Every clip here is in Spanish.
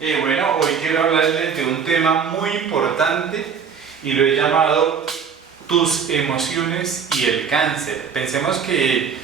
Bueno, hoy quiero hablarles de un tema muy importante y lo he llamado tus emociones y el cáncer. Pensemos que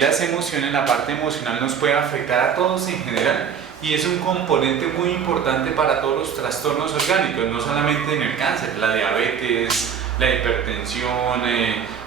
las emociones, la parte emocional nos puede afectar a todos en general y es un componente muy importante para todos los trastornos orgánicos, no solamente en el cáncer, la diabetes, la hipertensión,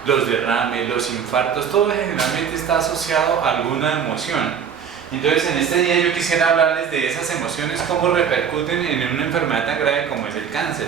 los derrames, los infartos, todo generalmente está asociado a alguna emoción. Entonces, en este día yo quisiera hablarles de esas emociones, cómo repercuten en una enfermedad tan grave como es el cáncer.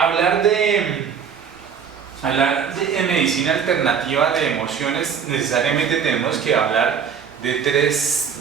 Hablar de medicina alternativa de emociones, necesariamente tenemos que hablar de tres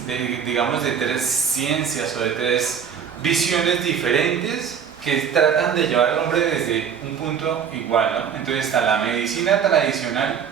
ciencias o de tres visiones diferentes que tratan de llevar al hombre desde un punto igual, ¿no? Entonces está la medicina tradicional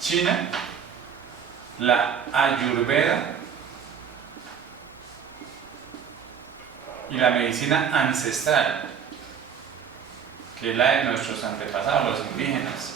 china, la ayurveda y la medicina ancestral, que es la de nuestros antepasados, los indígenas.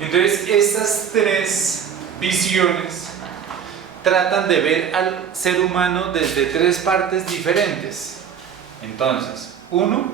Entonces, estas tres visiones tratan de ver al ser humano desde tres partes diferentes. Entonces, uno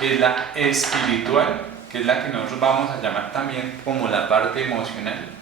es la espiritual, que es la que nosotros vamos a llamar también como la parte emocional.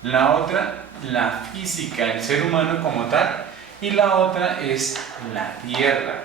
La otra, la física, el ser humano como tal, y la otra es la tierra.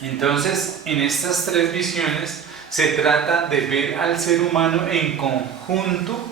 Entonces, en estas tres visiones se trata de ver al ser humano en conjunto,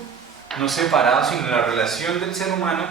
no separado, sino la relación del ser humano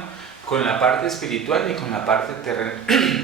con la parte espiritual y con la parte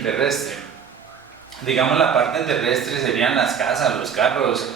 terrestre. Digamos, la parte terrestre serían las casas, los carros,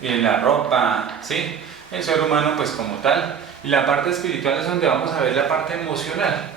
la ropa, ¿sí? El ser humano pues como tal. Y la parte espiritual es donde vamos a ver la parte emocional.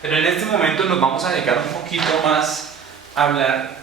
Pero en este momento nos vamos a dedicar un poquito más a hablar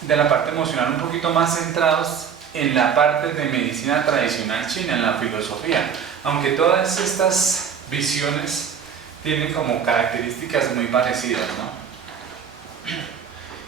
de la parte emocional, un poquito más centrados en la parte de medicina tradicional china, en la filosofía. Aunque todas estas visiones tienen como características muy parecidas, ¿no?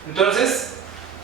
Entonces,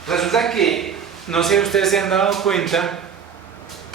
resulta que, no sé si ustedes se han dado cuenta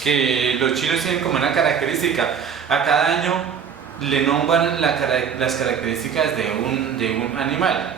que los chinos tienen como una característica, a cada año le nombran las características de un animal.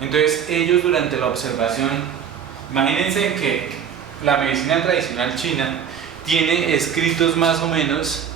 Entonces ellos durante la observación, imagínense que la medicina tradicional china tiene escritos más o menos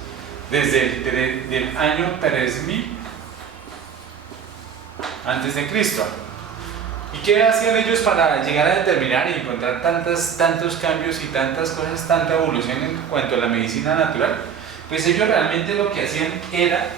desde el año 3000 antes de Cristo. ¿Y qué hacían ellos para llegar a determinar y encontrar tantos cambios y tantas cosas, tanta evolución en cuanto a la medicina natural? Pues ellos realmente lo que hacían era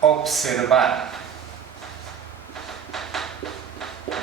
observar,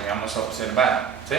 digamos observar, ¿sí?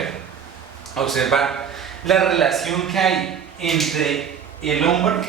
Observar la relación que hay entre el hombre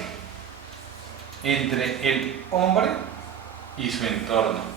y su entorno.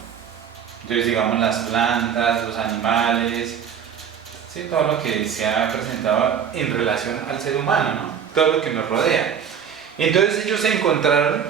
Entonces, digamos, las plantas, los animales, ¿sí? Todo lo que se ha presentado en relación al ser humano, ¿no? Todo lo que nos rodea. Entonces ellos se encontraron,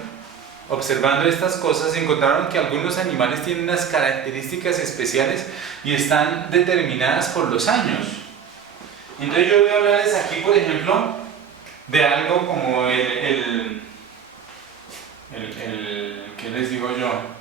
observando estas cosas, se encontraron que algunos animales tienen unas características especiales y están determinadas por los años. Entonces yo voy a hablarles aquí, por ejemplo, de algo como ¿qué les digo yo?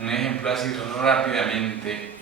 Un ejemplo así rápidamente,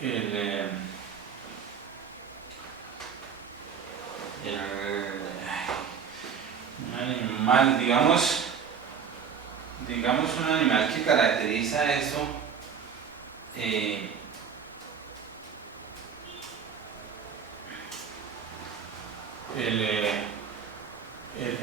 un animal, digamos un animal que caracteriza eso,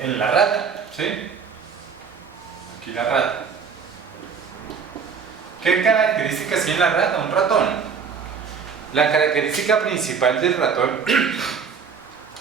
la rata, ¿sí? Aquí la rata. ¿Qué características tiene la rata? Un ratón. La característica principal del ratón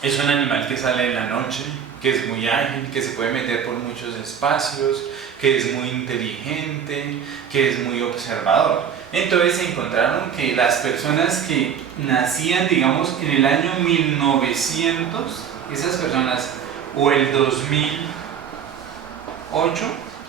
es un animal que sale en la noche, que es muy ágil, que se puede meter por muchos espacios, que es muy inteligente, que es muy observador. Entonces se encontraron que las personas que nacían, digamos, en el año 1900, esas personas, o el 2008,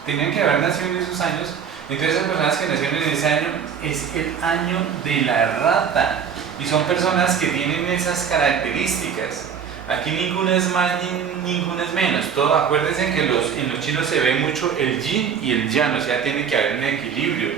tenían que haber nacido en esos años. Entonces esas personas que nacieron en ese año es el año de la rata y son personas que tienen esas características. Aquí ninguna es más ni ninguna es menos. Todo, acuérdense que en los chinos se ve mucho el yin y el yang, o sea, tiene que haber un equilibrio.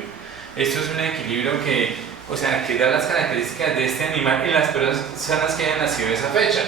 Esto es un equilibrio que, o sea, que da las características de este animal en las personas que hayan nacido esa fecha.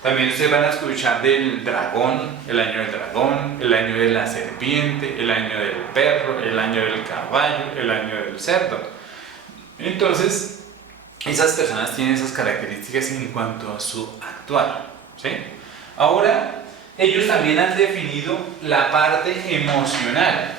También ustedes van a escuchar del dragón, el año del dragón, el año de la serpiente, el año del perro, el año del caballo, el año del cerdo. Entonces, esas personas tienen esas características en cuanto a su actuar, ¿sí? Ahora, ellos también han definido la parte emocional.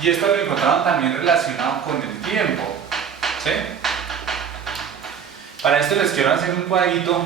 Y esto lo encontraron también relacionado con el tiempo, ¿sí? Para esto les quiero hacer un cuadrito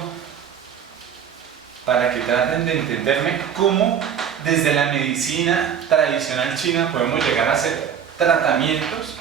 para que traten de entenderme cómo desde la medicina tradicional china podemos llegar a hacer tratamientos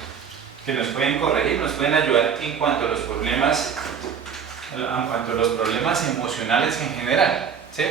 que nos pueden corregir, nos pueden ayudar en cuanto a los problemas emocionales en general, ¿sí?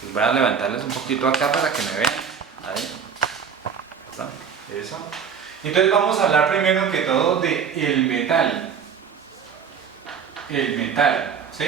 Pues voy a levantarles un poquito acá para que me vean. Ahí. Eso. Entonces vamos a hablar primero que todo de el metal. El metal, ¿sí?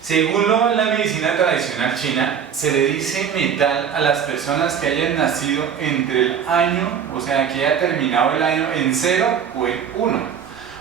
Según la medicina tradicional china, se le dice metal a las personas que hayan nacido entre el año, o sea, que haya terminado el año en 0 o en 1.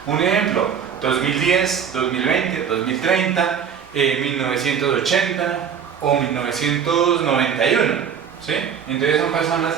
Un ejemplo, 2010, 2020, 2030, 1980 o 1991, ¿sí? Entonces son personas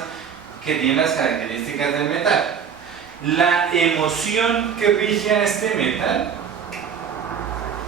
que tienen las características del metal. La emoción que rige a este metal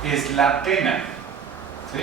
es la pena, ¿sí?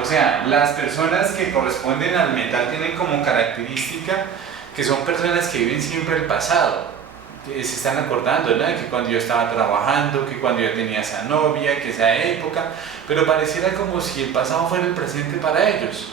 O sea, las personas que corresponden al metal tienen como característica que son personas que viven siempre el pasado, que se están acordando, ¿no? Que cuando yo estaba trabajando, que cuando yo tenía esa novia, que esa época, pero pareciera como si el pasado fuera el presente para ellos.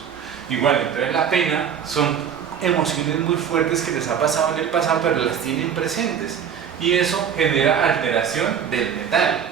Igual, entonces la pena son emociones muy fuertes que les ha pasado en el pasado, pero las tienen presentes, y eso genera alteración del metal.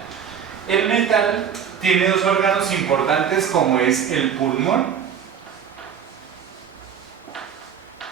El metal tiene dos órganos importantes, como es el pulmón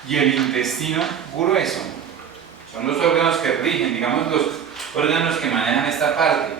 y el intestino grueso. Son los órganos que rigen, digamos, los órganos que manejan esta parte.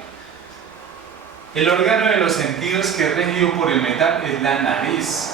El órgano de los sentidos que es regido por el metal es la nariz.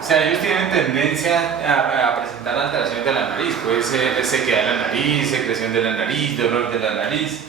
O sea, ellos tienen tendencia a presentar alteraciones de la nariz. Puede ser sequedad de la nariz, secreción de la nariz, dolor de la nariz,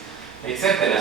etc.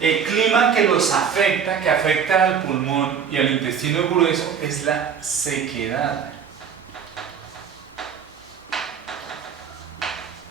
El clima que los afecta, que afecta al pulmón y al intestino grueso, es la sequedad.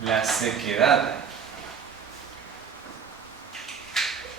La sequedad.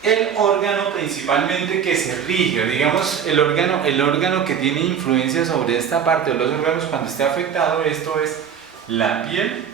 El órgano principalmente que se rige, digamos, el órgano que tiene influencia sobre esta parte de los órganos cuando esté afectado, esto es la piel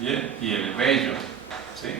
y el vello, ¿sí?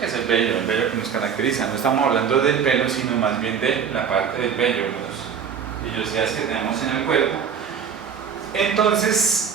Es el vello que nos caracteriza. No estamos hablando del pelo, sino más bien de la parte del vello, las vellosidades que tenemos en el cuerpo. Entonces,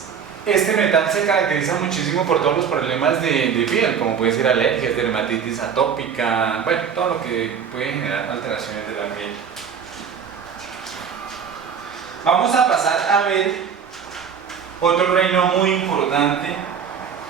este metal se caracteriza muchísimo por todos los problemas de piel, como pueden ser alergias, dermatitis atópica, bueno, todo lo que puede generar alteraciones de la piel. Vamos a pasar a ver otro reino muy importante,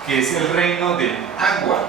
que es el reino del agua.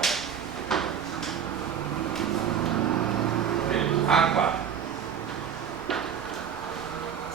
El agua.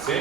¿Sí?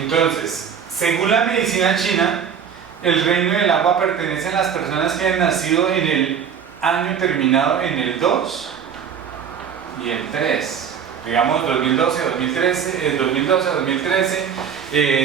Entonces, según la medicina china, el reino del agua pertenece a las personas que han nacido en el año terminado en el 2 y el 3. Digamos 2012, 2013, 2012, 2013,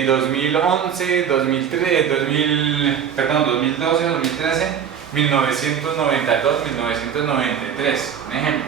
2011, 2003, 2012, 2013, 1992, 1993, un ejemplo.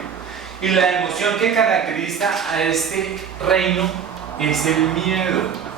Y la emoción que caracteriza a este reino es el miedo.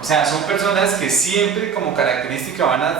O sea, son personas que siempre como característica van a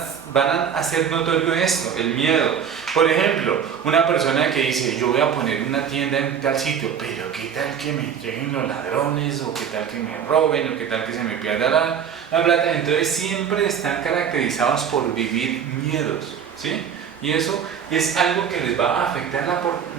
hacer notorio esto, el miedo. Por ejemplo, una persona que dice, yo voy a poner una tienda en tal sitio, pero ¿qué tal que me lleguen los ladrones? ¿O qué tal que me roben? ¿O qué tal que se me pierda la plata? Entonces siempre están caracterizados por vivir miedos, ¿sí? Y eso es algo que les va a afectar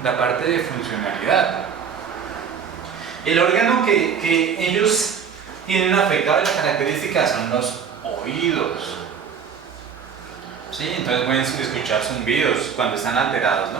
la parte de funcionalidad. El órgano que ellos tienen afectado las características son los oídos. ¿Sí? Entonces pueden escuchar zumbidos cuando están alterados, ¿no?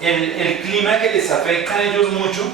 El clima que les afecta a ellos mucho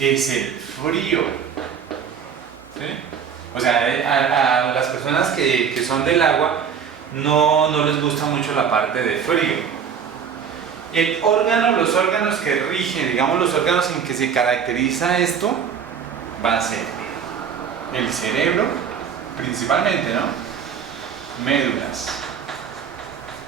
es el frío. ¿Sí? O sea, a las personas que son del agua no les gusta mucho la parte de frío. Los órganos que rigen, digamos los órganos en que se caracteriza esto, va a ser el cerebro, principalmente, ¿no? Médulas.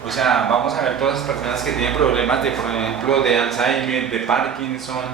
O sea, vamos a ver todas las personas que tienen problemas de, por ejemplo, de Alzheimer, de Parkinson,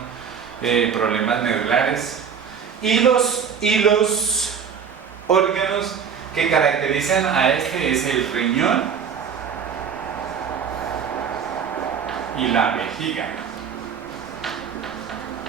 problemas medulares. Y los órganos que caracterizan a este es el riñón y la vejiga.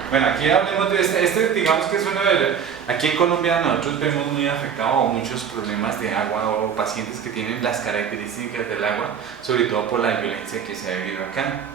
Bueno, aquí hablemos de este digamos que es uno de aquí en Colombia nosotros vemos muy afectado muchos problemas de agua o pacientes que tienen las características del agua, sobre todo por la violencia que se ha vivido acá.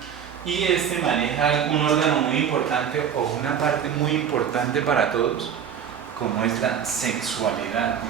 Y este maneja un órgano muy importante o una parte muy importante para todos, como es la sexualidad.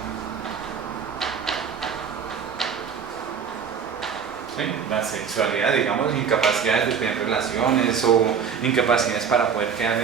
¿Sí? La sexualidad, digamos, incapacidades de tener relaciones o incapacidades para poder quedar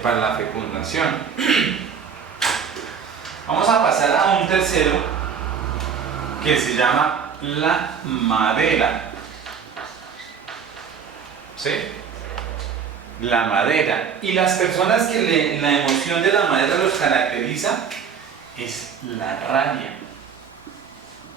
para la fecundación. Vamos a pasar a un tercero que se llama la madera. ¿Sí? La madera. Y las personas que la emoción de la madera los caracteriza es la rabia.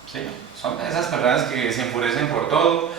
¿Sí? Son esas personas que se enfurecen por todo,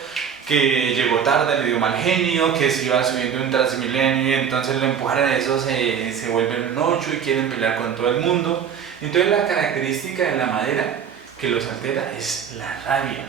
que llegó tarde, le dio mal genio, que se iba subiendo un Transmilenio y entonces lo empujan a eso, se vuelven un 8 y quieren pelear con todo el mundo. Entonces la característica de la madera que los altera es la rabia.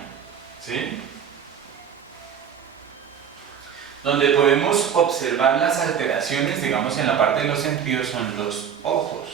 ¿Sí? Donde podemos observar las alteraciones, digamos, en la parte de los sentidos son los ojos.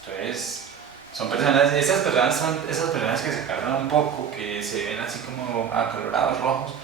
Entonces, son personas, esas personas son esas personas que se cargan un poco, que se ven así como acolorados, rojos,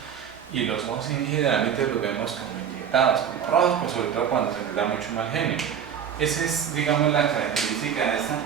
y los ojos generalmente los vemos como inyectados, como rojos, pues sobre todo cuando se les da mucho mal genio. Esa es, digamos, la característica de esta.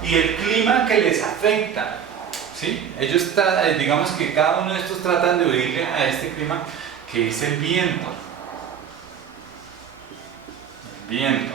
Y el clima que les afecta, ¿sí? Ellos, digamos que cada uno de estos tratan de huirle a este clima, que es el viento. El viento.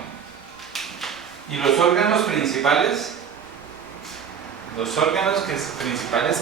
Y los órganos principales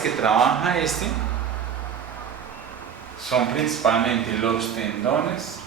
que trabaja son principalmente los tendones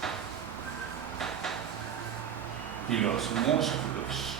y los músculos.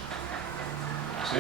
¿Sí?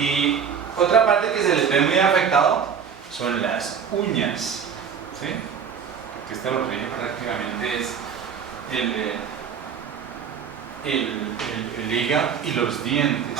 Y otra parte que se les ve muy afectado son las uñas. ¿Sí? Porque esta lo rige prácticamente es el hígado y los dientes.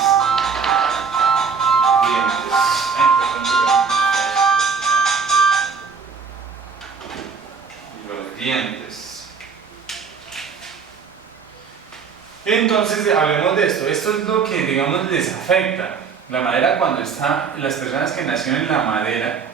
Y los dientes. Entonces, hablemos de esto. Esto es lo que, digamos, les afecta. La madera, cuando está, las personas que nacieron en la madera,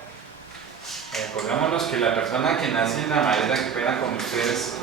recordémonos que la persona que nace en la madera, que pena con ustedes,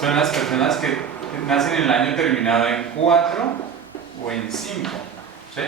son las personas que nacen en el año terminado en 4 o en 5, ¿sí?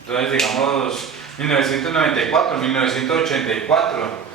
Entonces, digamos, 1994, 1984.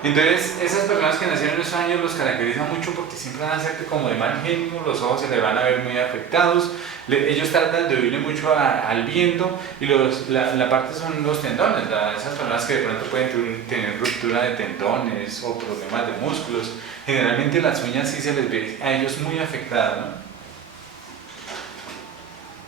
Entonces, esas personas que nacieron en esos años los caracterizan mucho porque siempre van a ser como de mal genio, los ojos se les van a ver muy afectados, ellos tratan de huirle mucho al viento y la parte son los tendones, esas personas que de pronto pueden tener ruptura de tendones o problemas de músculos, generalmente las uñas sí se les ve a ellos muy afectadas, ¿no?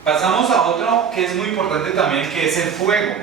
Pasamos a otro que es muy importante también, que es el fuego.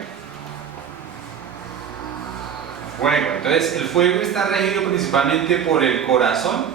Fuego. Entonces, el fuego está regido principalmente por el corazón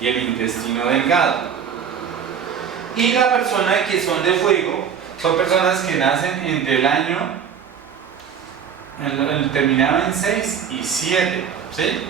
y el intestino delgado. Y la persona que son de fuego son personas que nacen entre el año terminado en 6 y 7, ¿sí?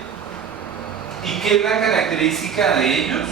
¿Y qué es la característica de ellos?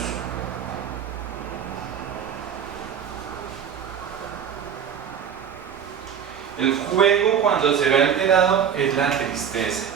El fuego, cuando se ve alterado, es la tristeza.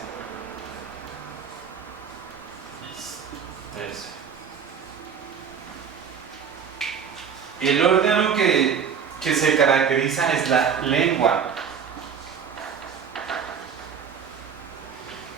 El órgano que se caracteriza es la lengua.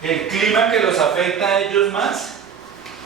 El clima que los afecta a ellos más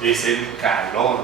es el calor.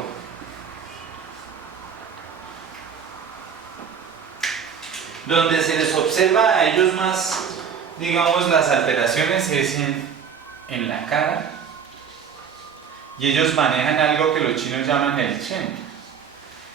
Donde se les observa a ellos más, digamos, las alteraciones es en la cara. Y ellos manejan algo que los chinos llaman el Chen.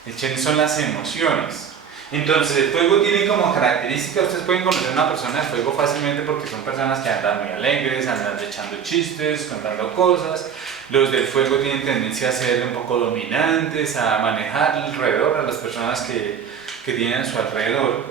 El Chen son las emociones. Entonces el fuego tiene como característica, ustedes pueden conocer a una persona de fuego fácilmente porque son personas que andan muy alegres, andan echando chistes, contando cosas. Los del fuego tienen tendencia a ser un poco dominantes, a manejar alrededor a las personas que tienen a su alrededor.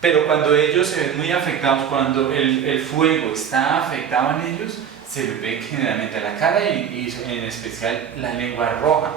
Pero cuando ellos se ven muy afectados, cuando el fuego está afectado en ellos, se les ve generalmente la cara y en especial la lengua roja,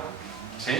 ¿sí?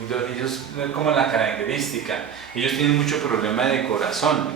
Entonces ellos, como la característica, ellos tienen mucho problema de corazón.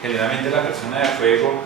Generalmente la persona de fuego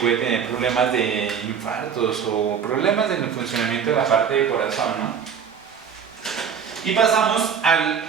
puede tener problemas de infartos o problemas en el funcionamiento de la parte de corazón, ¿no? Y pasamos al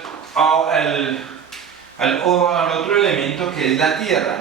otro elemento que es la tierra.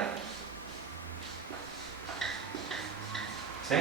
¿Sí?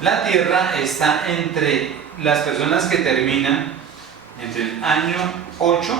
La tierra está entre las personas que terminan entre el año 8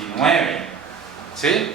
y 9. ¿Sí?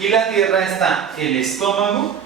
Y la tierra está el estómago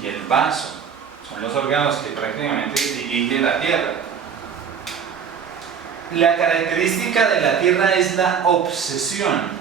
y el vaso. Son los órganos que prácticamente dirigen la tierra. La característica de la tierra es la obsesión.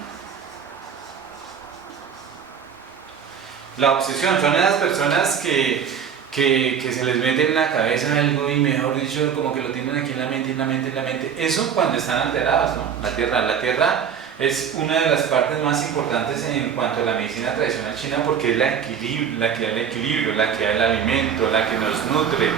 La obsesión son esas personas que se les mete en la cabeza algo y mejor dicho como que lo tienen aquí en la mente, en la mente, en la mente. Eso cuando están alteradas, ¿no? La tierra es una de las partes más importantes en cuanto a la medicina tradicional china porque es la que da el equilibrio, la que da el alimento, la que nos nutre.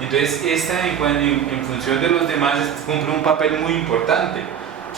Entonces esta en función de los demás cumple un papel muy importante.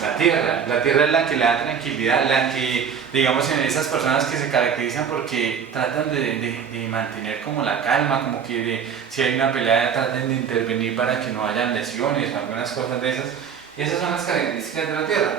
La tierra es la que le da tranquilidad, la que, digamos, en esas personas que se caracterizan porque tratan de mantener como la calma, como que si hay una pelea tratan de intervenir para que no hayan lesiones o algunas cosas de esas. Y esas son las características de la tierra.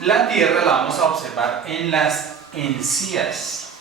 La tierra la vamos a observar en las encías.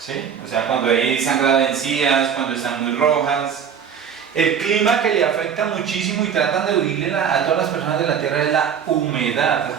¿Sí? O sea, cuando hay sangrado de encías, cuando están muy rojas. El clima que le afecta muchísimo y tratan de huirle a todas las personas de la tierra es la humedad.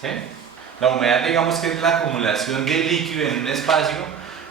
¿Sí? La humedad, digamos que es la acumulación de líquido en un espacio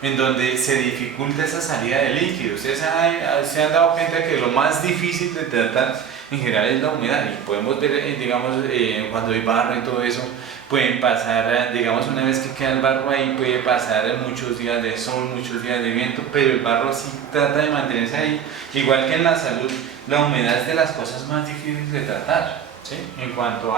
en donde se dificulta esa salida de líquido. Ustedes se han dado cuenta que lo más difícil de tratar en general es la humedad y podemos ver, digamos, cuando hay barro y todo eso, pueden pasar, digamos, una vez que queda el barro ahí, puede pasar muchos días de sol, muchos días de viento, pero el barro sí trata de mantenerse ahí. Igual que en la salud, la humedad es de las cosas más difíciles de tratar, ¿sí? En cuanto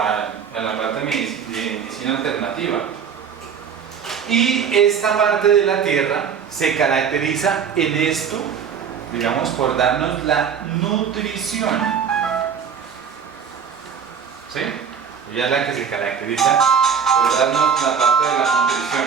a la parte de medicina alternativa. Y esta parte de la tierra se caracteriza en esto, digamos, por darnos la nutrición. ¿Sí? Ella es la que se caracteriza por darnos la parte de la nutrición.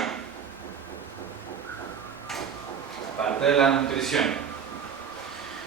La parte de la nutrición.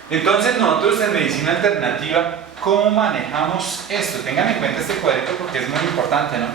Entonces nosotros en medicina alternativa, ¿cómo manejamos esto? Tengan en cuenta este cuadrito porque es muy importante, ¿no?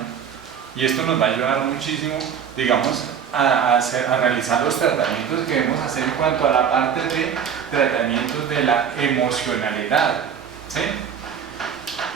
Y esto nos va a ayudar muchísimo, digamos, a realizar los tratamientos que debemos hacer en cuanto a la parte de tratamientos de la emocionalidad. ¿Sí?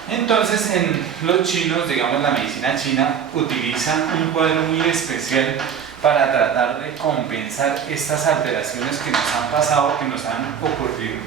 Entonces, en los chinos, digamos la medicina china, utilizan un cuadro muy especial para tratar de compensar estas alteraciones que nos han pasado, que nos han ocurrido.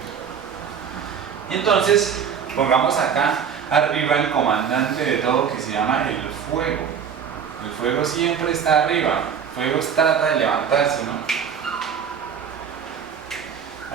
Entonces, pongamos acá arriba el comandante de todo que se llama el fuego. El fuego siempre está arriba, el fuego trata de levantarse, ¿no?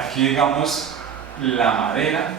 Aquí digamos la madera.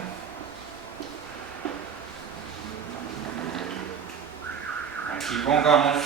Aquí pongamos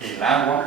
el agua.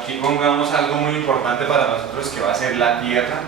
Aquí pongamos algo muy importante para nosotros que va a ser la tierra.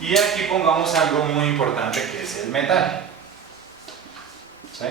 Y aquí pongamos algo muy importante que es el metal. ¿Sí?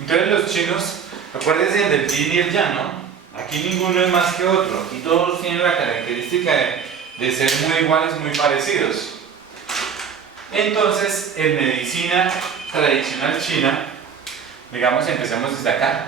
Entonces los chinos, acuérdense del yin y el yang, ¿no? Aquí ninguno es más que otro, aquí todos tienen la característica de ser muy iguales, muy parecidos. Entonces, en medicina tradicional china, digamos, empecemos desde acá.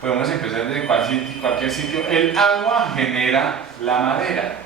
Podemos empezar desde cualquier sitio. El agua genera la madera.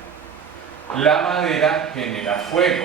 La madera genera fuego.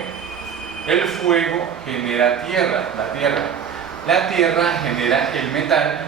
El fuego genera tierra, la tierra. La tierra genera el metal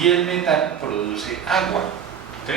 y el metal produce agua. ¿Sí?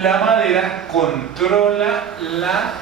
La madera controla la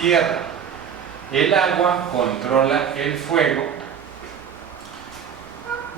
tierra. El agua controla el fuego.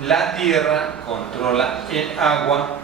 La tierra controla el agua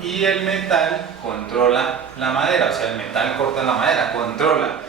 y el metal controla la madera. O sea, el metal corta la madera, controla.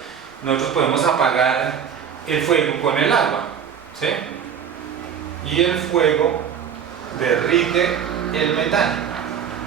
Nosotros podemos apagar el fuego con el agua, ¿sí? Y el fuego derrite el metal.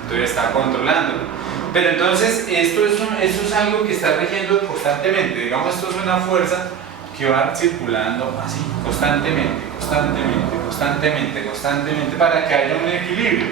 Entonces está controlándolo. Pero entonces esto es algo que está rigiendo constantemente. Digamos, esto es una fuerza que va circulando así, constantemente, para que haya un equilibrio.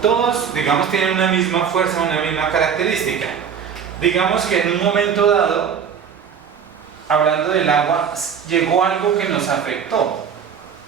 Todos, digamos, tienen una misma fuerza, una misma característica. Digamos que en un momento dado, hablando del agua, llegó algo que nos afectó.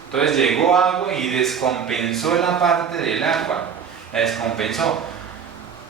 Entonces llegó agua y descompensó la parte del agua, la descompensó,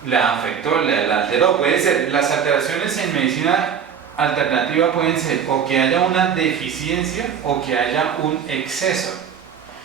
la afectó, la alteró. Puede ser, las alteraciones en medicina alternativa pueden ser o que haya una deficiencia o que haya un exceso.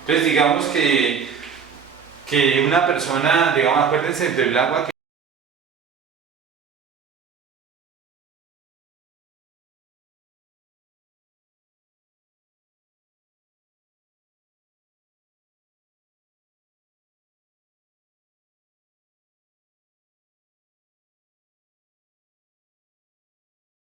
Entonces digamos que una persona, digamos, acuérdense del agua que